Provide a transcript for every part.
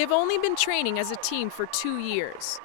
They have only been training as a team for 2 years,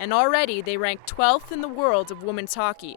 and already they rank 12th in the world of women's hockey.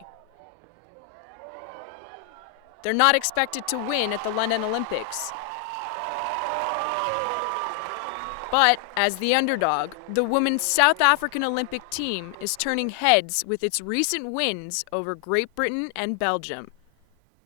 They're not expected to win at the London Olympics. But as the underdog, the women's South African Olympic team is turning heads with its recent wins over Great Britain and Belgium.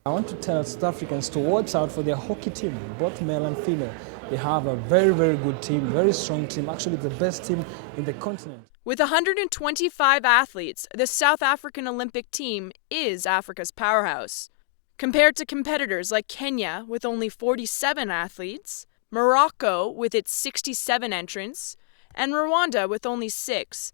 I want to tell South Africans to watch out for their hockey team, both male and female. They have a very, very good team, very strong team, actually the best team in the continent. With 125 athletes, the South African Olympic team is Africa's powerhouse. Compared to competitors like Kenya with only 47 athletes, Morocco with its 67 entrants, and Rwanda with only 6,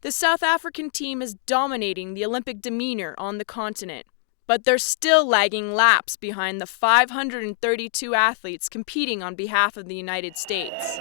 the South African team is dominating the Olympic demeanor on the continent. But they're still lagging laps behind the 532 athletes competing on behalf of the United States.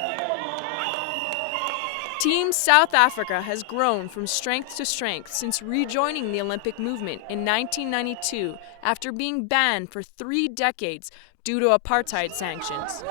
Team South Africa has grown from strength to strength since rejoining the Olympic movement in 1992 after being banned for 3 decades due to apartheid sanctions.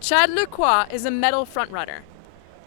Chad Lacroix is a medal frontrunner.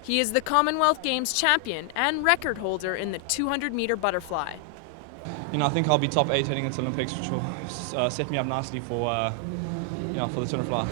He is the Commonwealth Games champion and record holder in the 200-meter butterfly. I think I'll be top 8 heading into Olympics, which will set me up nicely for the 200 fly.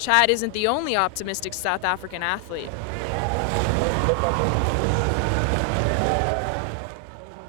Chad isn't the only optimistic South African athlete.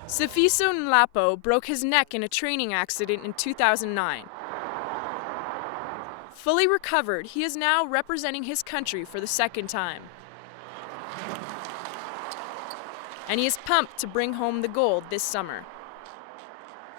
Sifiso Nlapo broke his neck in a training accident in 2009. Fully recovered, he is now representing his country for the 2nd time. And he is pumped to bring home the gold this summer.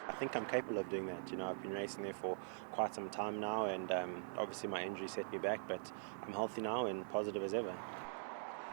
I think I'm capable of doing that. I've been racing there for quite some time now, and obviously my injury set me back, but I'm healthy now and positive as ever.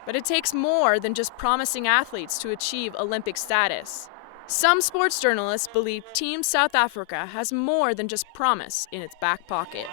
But it takes more than just promising athletes to achieve Olympic status. Some sports journalists believe Team South Africa has more than just promise in its back pocket.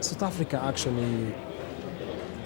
South Africa actually,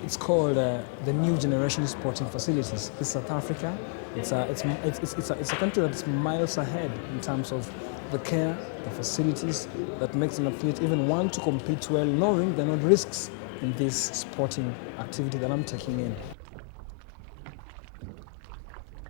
it's called the New Generation Sporting Facilities. It's South Africa. It's a country that's miles ahead in terms of the care, the facilities that makes an athlete even want to compete well, knowing there are no risks in this sporting activity that I'm taking in.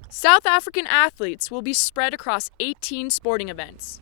South African athletes will be spread across 18 sporting events.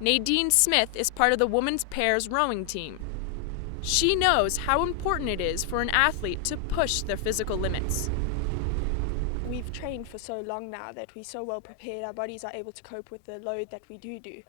Nadine Smith is part of the women's pairs rowing team. She knows how important it is for an athlete to push their physical limits. We've trained for so long now that we're so well prepared, our bodies are able to cope with the load that we do.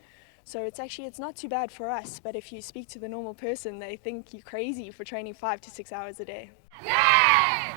So it's not too bad for us, but if you speak to the normal person, they think you're crazy for training 5 to 6 hours a day. Yeah!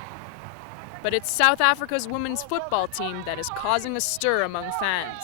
But it's South Africa's women's football team that is causing a stir among fans.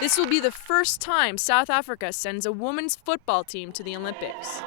This will be the first time South Africa sends a women's football team to the Olympics.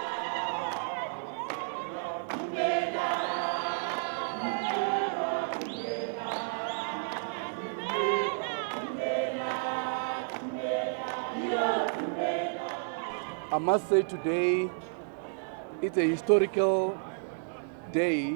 I must say today it's a historical day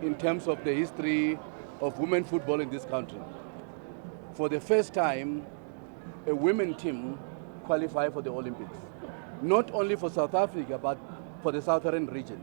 in terms of the history of women football in this country. For the first time, a women team qualify for the Olympics. Not only for South Africa, but for the southern region.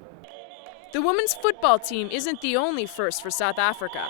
The women's football team isn't the only first for South Africa.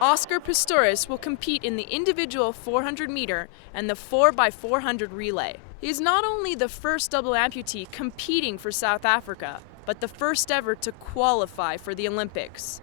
Oscar Pistorius will compete in the individual 400-meter and the 4x400 relay. He is not only the first double amputee competing for South Africa, but the first ever to qualify for the Olympics.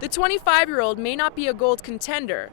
The 25-year-old may not be a gold contender,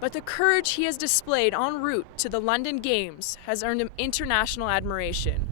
but the courage he has displayed en route to the London Games has earned him international admiration.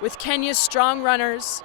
With Kenya's strong runners,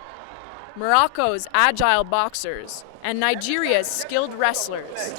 Morocco's agile boxers, and Nigeria's skilled wrestlers,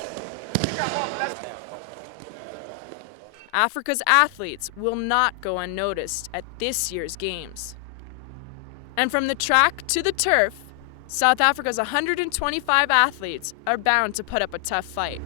Africa's athletes will not go unnoticed at this year's Games. And from the track to the turf, South Africa's 125 athletes are bound to put up a tough fight.